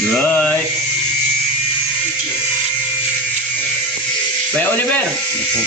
Right. Kuya Oliver,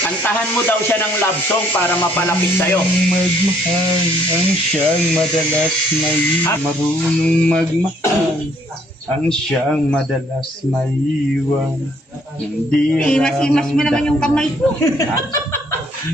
kantahan mo daw siya ng love song para mapalapit sa'yo. Magmahal ang siyang madalas may marunong magmahal ang siyang madalas maiwan. Hindi Mas mo naman yung kamay ko.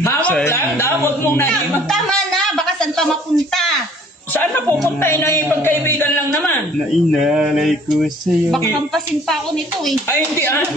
Hawak lang, huwag mong naiwan. Tama na, baka saan pa mapunta. Saan na pupunta? Pagkaibigan lang naman. na inalay ko sa'yo. Baka hampasin pa ako nito eh. Ay, hindi ah.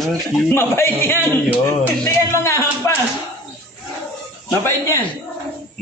Mabait yan. Hindi yan mga hampas. Mabait yan.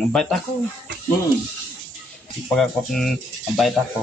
Nabait ako. Hmm. Pag ako nabait ako.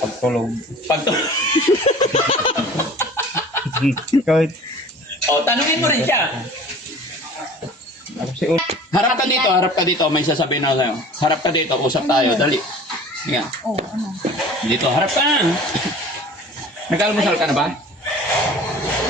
Pagtulog. Ikaw, Tanungin mo rin siya. ako si Ul. Harap ka dito. May sasabihin ako sa'yo. Harap ka dito, usap tayo. Dali. Sige. Oh, ano? Dito, harap ka na. Nag-almusal ka na ba?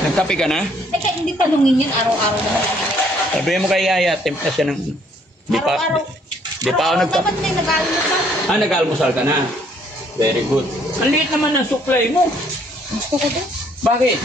Nagkape ka na? Eh, kaya hindi tanungin yun araw-araw na. Sabihin mo kay Yaya, templa siya ng... Di pa ako Araw-araw nagkape. dapat may nag-almusal. Nag-almusal ka na. Very good. Ang liit naman ng supply mo. Gusto ko din. Bakit?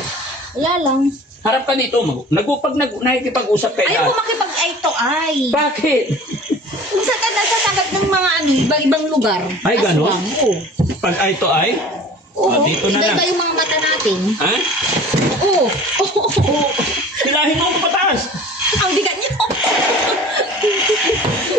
Wala lang. Harap ka dito. Nakikipag-usap kay Ayaw ko Yaya. makipag-ay to ay. Bakit? Kung saan ka nasasagat ng mga iba-ibang lugar. Ay, gano'n? Aswang, oo. Pag ay to ay? Oo. Dito na lang. Iba yung mga mata natin. Ha? Oo. Oo. Silahin mo ako pataas. Ang bigat niyo.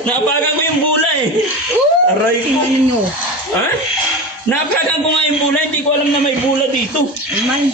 Naapagan ko yung bulay. Aray ko. Tingnan niyo. Ha? Naapagan ko nga yung bulay. Hindi ko alam na may bula dito. Ay,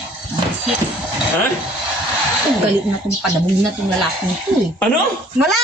Ha? ang galit na itong padabog na itong lalaking ito eh. Ano? Wala!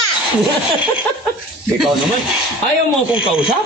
Ikaw naman. Ayaw mo akong kausap?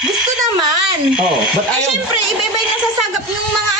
Gusto naman. Oo. Ba't Ay, ayaw? syempre, iba-iba yung nasasagap yung mga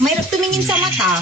mahirap tumingin sa mata.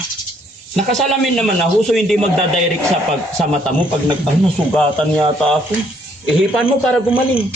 Nakasalamin naman ako so hindi magdadirect sa mata mo pag nasugatan yata ako. Ihipan mo para gumaling.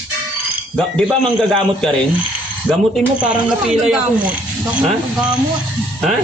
Di ba manggagamot ka rin? Gamutin mo parang napilay ako. Hindi ako Ha? manggagamot. Ha?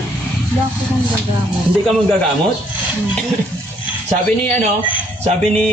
Hindi ako manggagamot. Hindi ka manggagamot? Hindi. Sabi ni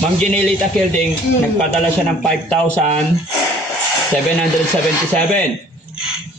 Ma'am Jenelita Kilding, nagpadala siya ng 5,777.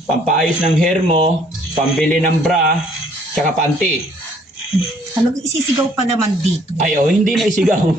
Pampaayos ng hair mo, pambili ng bra, tsaka panty. Ano, isisigaw pa naman dito. Ay, hindi na isigaw.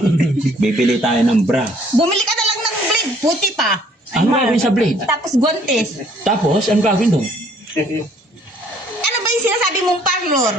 Bibili tayo ng bra. Bumili ka na lang ng blade, puti pa. Ano gagawin sa blade? Tapos guantes. Tapos, ano gagawin doon? Ano ba yung sinasabi mong parlor?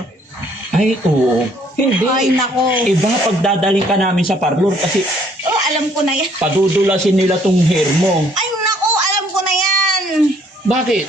Ay, oo. Hindi. Ay, nako. Iba pagdadaling ka namin sa parlor kasi Oh, alam ko na yan. padudulasin nila tong hair mo. Ay, nako, alam ko na yan. Bakit?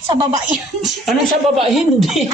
Sa baba yan. Anong sa baba? Hindi.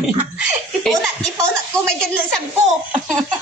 Ipaunat ko, may sab ko.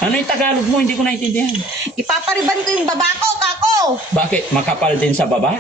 Ano yung Tagalog mo? Hindi ko naintindihan. Ipapariban ko yung baba ko, kako. Bakit? Makapal din sa baba?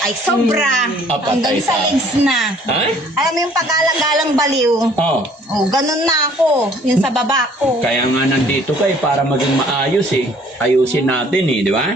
Ay, sobra. Hanggang sa legs na. Ha? Alam mo yung pagalang-galang baliw. Oh. Oh, ganun na ako. Yun sa baba ko. Kaya nga nandito kayo para maging maayos eh. Ayusin natin eh, di ba?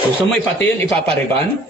Gusto mo ipatin, ipapariban?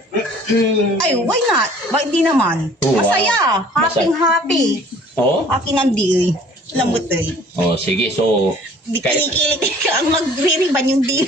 Ay, why not? Ba, hindi naman. Oh, wow. Masaya. Happy. Oh? Akin ang di. Alam mo to eh. Oh, sige. So, Di kinikilig ka ang magre-riban yung di.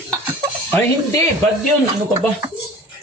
ay hindi. Bad yun. Ano ka ba?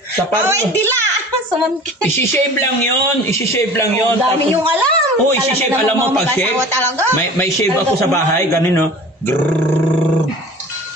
Sa Oh, parang... hindi la. Suman ka. Isi-shave lang yun. Isi-shave lang yun. Dami yung alam. Oh, Talaga isi-shave. namang Alam mo, mga pag-shave. mag-asawa talaga. May shave ako sa bahay. Ganun, no? Grrrr.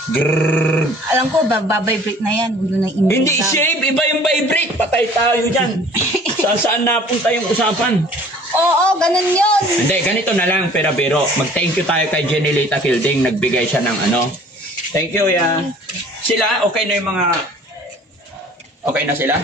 Grrrr. Alam ko, babibrate na yan. Yun ang iniisip. Hindi shave. Iba yung vibrate. Patay tayo dyan. Saan napunta yung usapan? Oo, ganun yun. Hindi, ganito na lang, pero mag-thank you tayo kay Jenelita Kilding. Nagbigay siya ng ano. Thank you, ya. Sila, okay na yung mga... Okay na sila?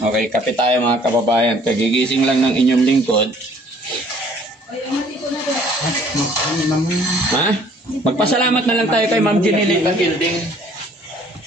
Okay, kape tayo mga kababayan. Kagigising lang ng inyong lingkod. Ha? Magpasalamat na lang tayo kay Ma'am Jenelita Kilding.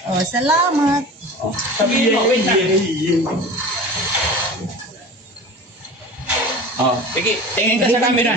Oh, salamat. Sabihin mo, wait na. Oh, sige, tingin ka sa camera.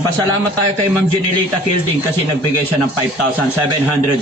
Pasalamat tayo kay Ma'am Jenelita Kilding kasi nagbigay siya ng 5,777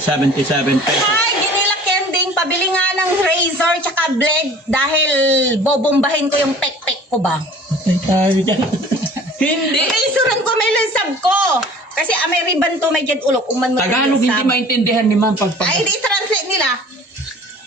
pesos. Hi, Ginila Kending. Pabili nga ng razor tsaka blade dahil bobombahin ko yung pek-pek ko ba? Patay tayo dyan. Hindi. Razoran ko, may lansab ko. Kasi may riban to, may jet ulok. Uman mo Tagalog hindi maintindihan ni Ma'am pag Ay, di translate nila.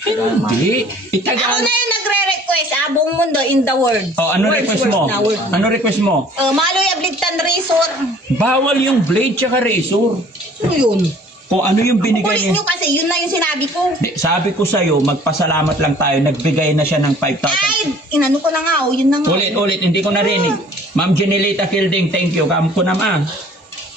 Hindi. Ako Itagalog. na yung nagre-request. request, buong mundo in the world. Oh, ano Words, request words mo? na, words. Ano request mo? Maloy abligtan razor. Bawal yung blade tsaka razor. Ano yun? Kung ano yung binigay Kulit niya. nyo kasi, yun na yung sinabi ko. Sabi ko sa'yo, magpasalamat lang tayo. Nagbigay na siya ng 5,000. Ay, inano ko na nga, yun na nga. Ulit, hindi ko narinig. Ma'am Jenilita Kilding, thank you. Kam ko naman.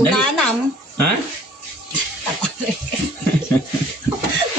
Dali. Kunanam. Ha?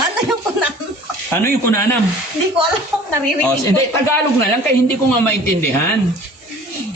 Ano yung kunanam? Ano yung kunanam? Hindi ko alam kung naririnig Oh, hindi, Tagalog na lang kaya hindi ko nga maintindihan.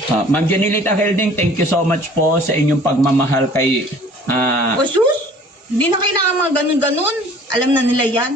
Ma'am Jenilita Kilding, thank you so much po sa inyong pagmamahal kay... O sus, hindi na kailangan mga ganun-ganun. Alam na nila yan.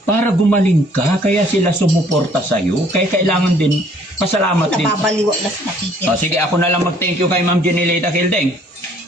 para gumaling ka, kaya sila sumuporta sa'yo. Kaya kailangan din, pasalamat din. Nababaliwa na sa nakikita. O, sige, ako na lang mag-thank you kay Ma'am Jenilita Kilding.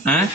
Ha?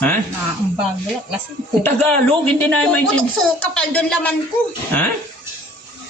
Ha? Ang bago, kasi Tagalog, hindi na maintindihan. puputok so kapal doon laman ko. Ha?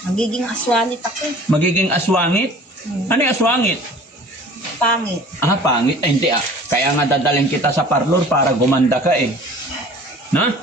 Magiging aswanit ako. Magiging aswangit? Ano yung aswangit? Pangit. Pangit? Ay, hindi Kaya nga dadalhin kita sa parlor para gumanda ka eh. Na?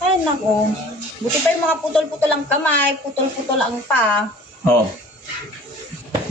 Ay, nako. Buti pa yung mga putol-putol ang kamay, putol-putol ang pa. Oh.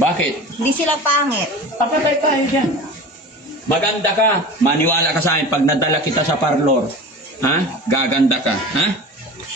Bakit? Hindi sila pangit. Papatay tayo dyan. Maganda ka. Maniwala ka sa akin pag nadala kita sa parlor. Ha? Gaganda ka. Ha?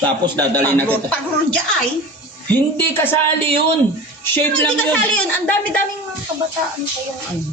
Tapos dadalhin na kita. Pag-rudya ay. Hindi kasali yun. Shape lang Hindi yun. kasali yun. Ang dami-daming mga kabataan pa yung ano.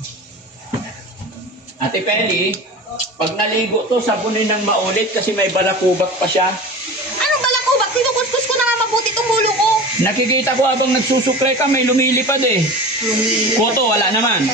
Ate Peli, pag naligo to, sabunin ng maulit kasi may balakubak pa siya. Anong balakubak? Kinukuskus ko na nga mabuti itong ulo ko. Nakikita ko habang nagsusukre ka, may lumilipad eh. Kuto, wala naman.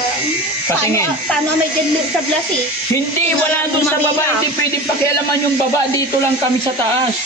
Patingin. Paano may dyan sa blasi? Hindi, wala doon sa baba. Hindi pwede pakialaman yung baba. Dito lang kami sa taas.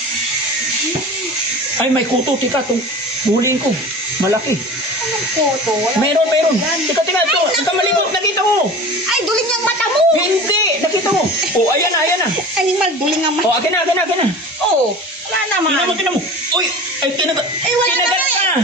Ay, may kuto. Tika, itong huling ko. Malaki. Anong photo? Wala. Meron. Yan. Tika, ito. Ika maligo. Nakita mo. Ay, duling yung mata mo. Hindi. Nakita mo. Oh, ayan na. Animal, duling ang mata. Oh, akin na. Oo. Wala naman. Tingnan mo. Uy, ay, kinagat. Ay, wala Kinagat naman ka.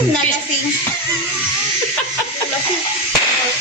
Nalasing. Lasing.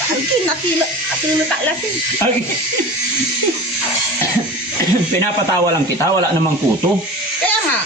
Ay, nakilo lasing. Ay. Pinapatawa lang kita. Wala namang kuto. Kaya nga.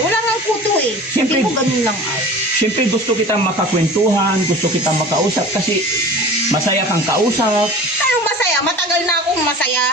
Wala nga kuto eh. Siyempre- Hindi mo ganun lang ay. Siyempre gusto kitang makakwentuhan, gusto kitang makausap kasi masaya kang kausap. Anong masaya? Matagal na akong masaya.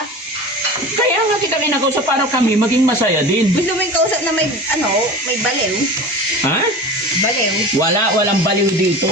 Kaya nga kita kinakausap para kami maging masaya din. Gusto mo yung kausap na may baliw? Ha? Baliw? Walang baliw dito.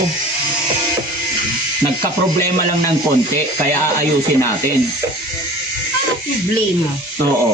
Nagka-problema lang ng konti, kaya aayusin natin. Ano problema? Oo.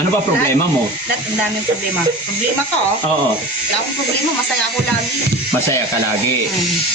Ano ba problema mo? Lahat ang daming problema. Problema ko, Oo. wala akong problema, masaya ako lagi. Masaya ka lagi.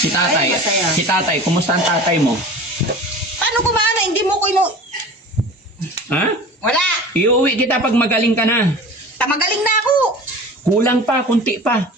Si tatay, Ay, masaya. si tatay, kumusta ang tatay mo? Paano kumana? Hindi mo ko Ha? Wala! Iuwi kita pag magaling ka na. Tamagaling na ako! Kulang pa, kunti pa.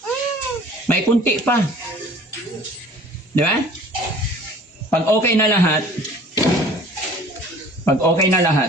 May kunti pa. Di ba? Pag okay na lahat,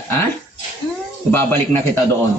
ha? Babalik na kita doon.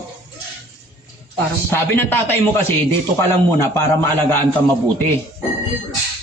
Parang, Sabi ng tatay mo kasi, dito ka lang muna para maalagaan ka mabuti.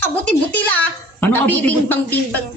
buti-buti la. Ano Nabibing-bang-bing-bang.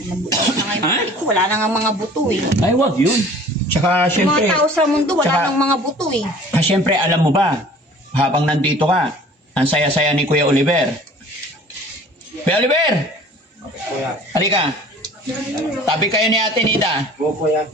Ha? Wala na nga mga buto eh. Ay, wag yun. Tsaka, Yung syempre, mga tao sa mundo, wala Tsaka- nang mga buto eh. syempre, alam mo ba, habang nandito ka, ang saya-saya ni Kuya Oliver. Kuya Oliver! Kuya. Halika. Tabi kayo ni Ate Nida. Go, kuya.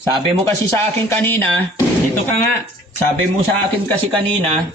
Sabi mo kasi sa akin kanina, dito ka nga. Sabi mo sa akin kasi kanina,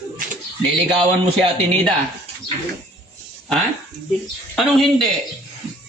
liligawan mo si Ate Nida. Ha? Anong hindi?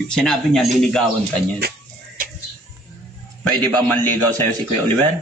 Sinabi niya, liligawan ka niya. Pwede ba manligaw sa'yo si Kuya Oliver?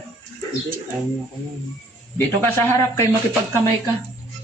Hindi, ayaw niya ko na. Dito ka sa harap kay makipagkamay ka.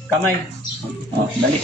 Kamay. Oh, dali.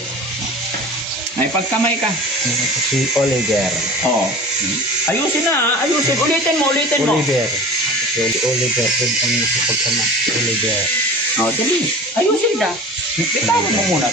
May pagkamay ka. Si Oliver. Oh. Ayusin na ha. Ayusin. Ulitin mo. Oliver. Si Oliver. Doon kami sa pagkama. Oliver. Oh, dali. Ayusin ka. Bitawan mo muna.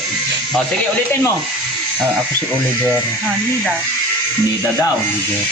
Oh, sige, ulitin mo. Ako si Oliver. Nida. Nida daw.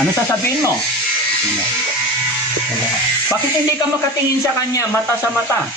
Ano sasabihin mo? Wala. Bakit hindi ka makatingin sa kanya? Mata sa mata.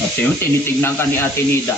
At sa'yo, tinitignan ka ni Ate Nida.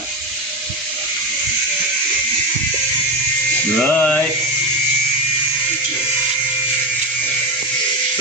Right.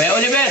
Kuya Oliver,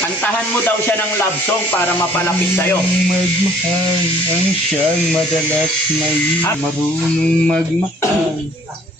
kantahan mo daw siya ng love song para mapalapit sa'yo. Magmahal ang siyang madalas may marunong magmahal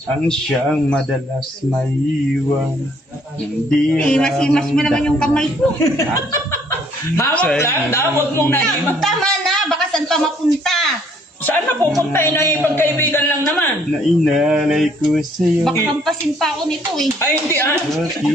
ang siyang madalas may iwan. Hindi Himas-himas mo naman yung kamay ko. Hawak lang, huwag mong naiwan. Tama na, baka saan pa mapunta. Saan na pupunta? Pagkaibigan lang naman. na inalay ko sa'yo. Baka hampasin pa ako nito eh. Ay, hindi ah.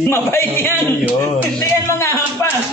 Mabait yan. Hindi yan mga hampas.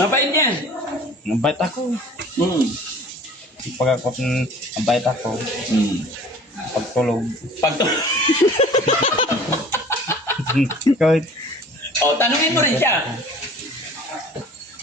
Mabait yan. Mabait ako. Hmm. Pag ako, mabait ako. Pagtulog. Ikaw, Tanungin mo rin siya.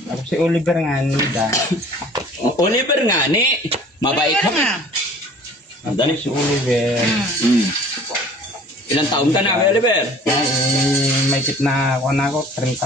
ako si Oliver nga, nida. Oliver nga ni. Mabait ka nga. Ako si Oliver. Ilang taon ka na, Kuya Oliver? Ay, may kit na ako, 30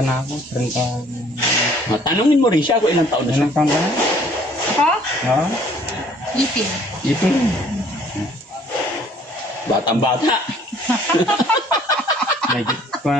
na ako, 30. Tanungin mo rin siya kung ilang taon na siya. Ilang taon ka na? Ako? Oo. Itim. Ito. Batang-bata. May kit pa,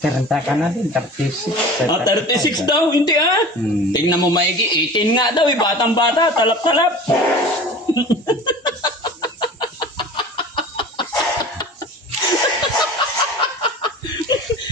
30 ka na din, 36. 36 daw, hindi ah. Tingnan mo maigi, 18 nga daw, batang-bata, talap-talap.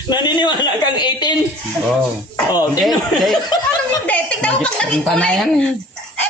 Naniniwala kang 18? Oo. Oh, Hindi, tingnan mo. hindi. Anong hindi? Tignan mo May pag kit 30 na yan eh.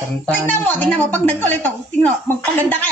30 tingnan mo, pag nagkulit ako, tingnan mo, magpaganda ka.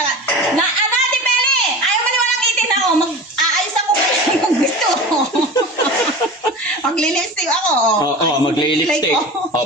Na, Ate Pele, ayaw mo niwalang itin ako, mag-aayos ako kayo kung gusto. Maglilipstick ako. Oo, magli-lipstick.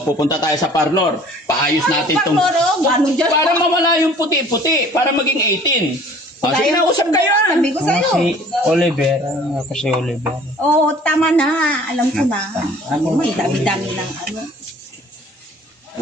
Pupunta tayo sa parlor. Paayos natin tong... Ano dyan? Para mawala yung puti-puti, para maging 18. Sige na, usap kayo ah. Sabi ko Ako sa'yo. si Oliver. Ako si Oliver. Oo, tama na. Alam ko na. Ano? May dami-dami ng ano.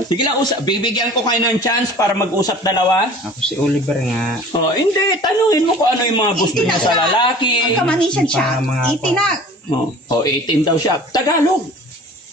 Sige lang, usap. Bibigyan ko kayo ng chance para mag-usap dalawa. Ako si Oliver nga. Hindi. Tanungin mo kung ano yung mga gusto niya sa lalaki. Ang kamanisyan siya. Mga- Itinag. 18 daw siya. Tagalog.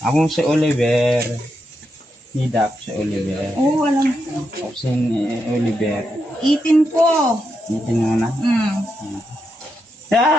Ako si Oliver. Nida ako si Oliver. Oo, alam ko. Ako si Oliver. Itin ko. Nito mo na.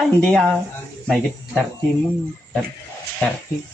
Hindi May 30 mo. 30.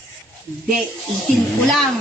Hindi, itin ko lang.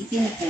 Itin ko.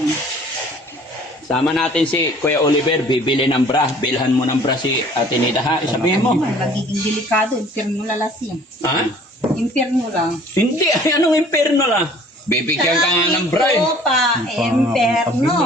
Sama natin si Kuya Oliver. Bibili ng bra. Bilhan mo ng bra si Ate Nida ha. Isabihin mo. Magiging delikado. Impyerno lalasing. Ha? Impyerno lang. Hindi. Ay, anong imperno lang? Bibigyan ka nga ng bra eh. Ito pa, impyerno.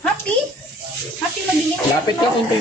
Happy? Happy magiging Lapit ka kunti.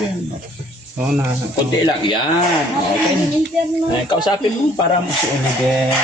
Oo na. Kunti lang. Yan. Okay. magiging impyerno. Kausapin mo para Si Oliver.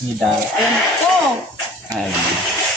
Nida. Alam ko. Ay,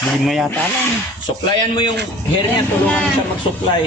hindi mo yata alam. suklayan mo yung hair niya. Tulungan mo siya mag-suklay.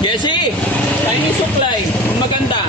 Jessie! Tayo yung suklay. Kung maganda.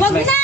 Wag na!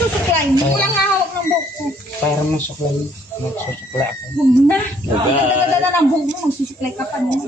Susuklay. Hindi ko lang hahawak ng buhok ko. Para mo suklay. Magsusuklay ako. Wag na. Wag na. Ang ganda ng buhok mo. Magsusuklay ka pa nun.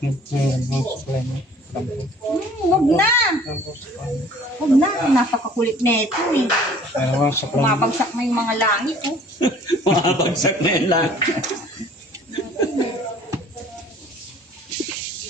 Magsuklay mo. Wag na. Wag na. Napakakulit na ito eh. Pero suklay mo. Kumabagsak na yung mga langit oh. Makapagsak na yan lang.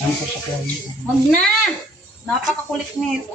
Ang suklay mo. Wag na. Napakakulit na ito.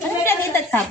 Ano yan itatag?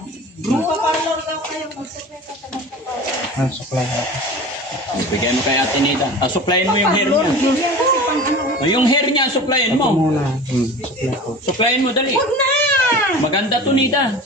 Ang suklay ako. Bigyan mo kay Ate Nida. Suklayin mo yung hair niya. Yan kasi pang ano. Yung hair niya, suklayin Ito mo. muna. Suklay ko. Suklayin mo, dali. Wag na. Maganda to, Nida.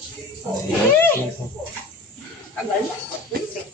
Tagal.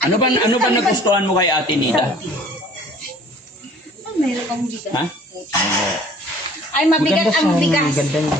Ano ba nagustuhan mo kay Ate Nida? Ano meron kang bigas? Ha? Ay, mabigat ang bigas. Ganda niya.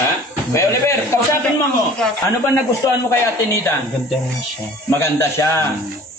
Ha? Kay Oliver, kausapin mo mo. Ano ba nagustuhan mo kay Ate Nida? Ganda niya siya. Maganda siya.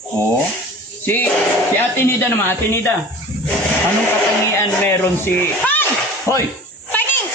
Oo. Si Ate Nida naman, Ate Nida. Anong katangian meron si... Hoy! Hoy! Paging!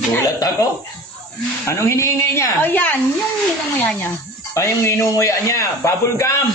Gulat ako. Anong hiniingay niya? O yan, yung hinanguya niya. Ay, yung ninunguya niya. Bubble gum.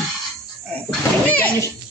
Bigyan niyo...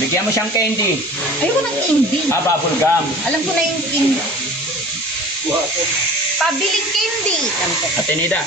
Bigyan mo siyang candy. Ayoko ng candy. Bubble gum. Alam ko na yung candy. Pabiling candy. Ate Nida,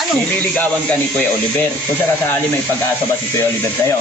Ano? nililigawan ka ni Kuya Oliver. Kung sakasali may pag-asa ba si Kuya Oliver sa'yo?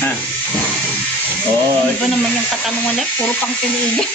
Ha? Oh, Ano ba naman yung katanungan na puro pang pinigil.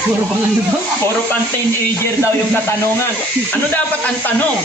Puro pang ano daw? puro pang teenager daw yung katanungan. Ano dapat ang tanong?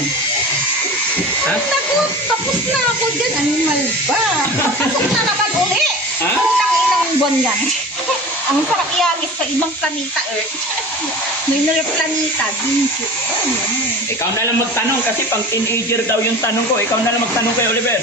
Ha? Naku, tapos na ako dyan. Animal ba? Papasok na naman uli. Ha? Putang inang buwan yan. Ang sarap iagis sa ibang planeta, Earth. May nila planeta, Binsit. Ikaw na lang magtanong kasi pang teenager daw yung tanong ko. Ikaw na lang magtanong kay Oliver.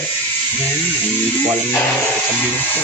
Hindi ko alam na sabihin ko.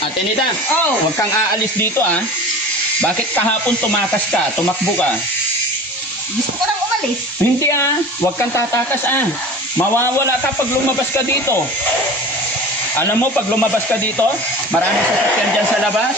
Ate Nita, Oh, huwag kang aalis dito ah. Bakit kahapon tumakas ka, tumakbo ka? gusto ko nang umalis. Hindi ah, huwag kang tatakas ah. Mawawala ka pag lumabas ka dito. Alam mo, pag lumabas ka dito, maraming sasakyan dyan sa labas.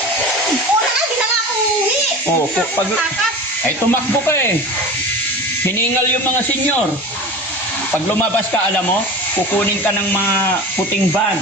Una nga, di na nga ako uuwi. Oo, Hindi na ako pag- matakas. Ay, tumakbo ka eh. Hiningal yung mga senyor. Pag lumabas ka, alam mo, kukunin ka ng mga puting van.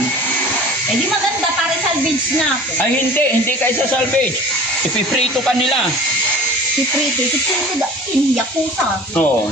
Eh di maganda, para salvage na ako. Ay, hindi kayo sa salvage. Ipiprito ka nila. Si Prito da, Yakuza. Oo,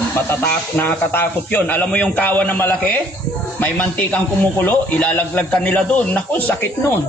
nakakatakot yun. Alam mo yung kawa na malaki? May mantikang kumukulo, ilalaglag ka nila doon. Naku, sakit nun.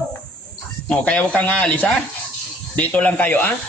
O, kaya huwag kang aalis, ha? Dito lang kayo, ha?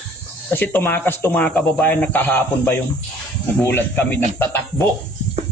Kasi tumakas mga kababayan, nakahapon ba yun? Nagulat kami, nagtatakbo.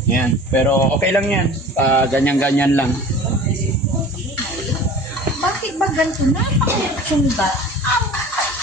Yan. Pero okay lang yan. Ganyan-ganyan lang. Bakit ba ganito? Napakasumba. Ang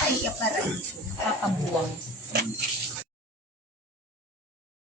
kaya para ito. Papabuwang.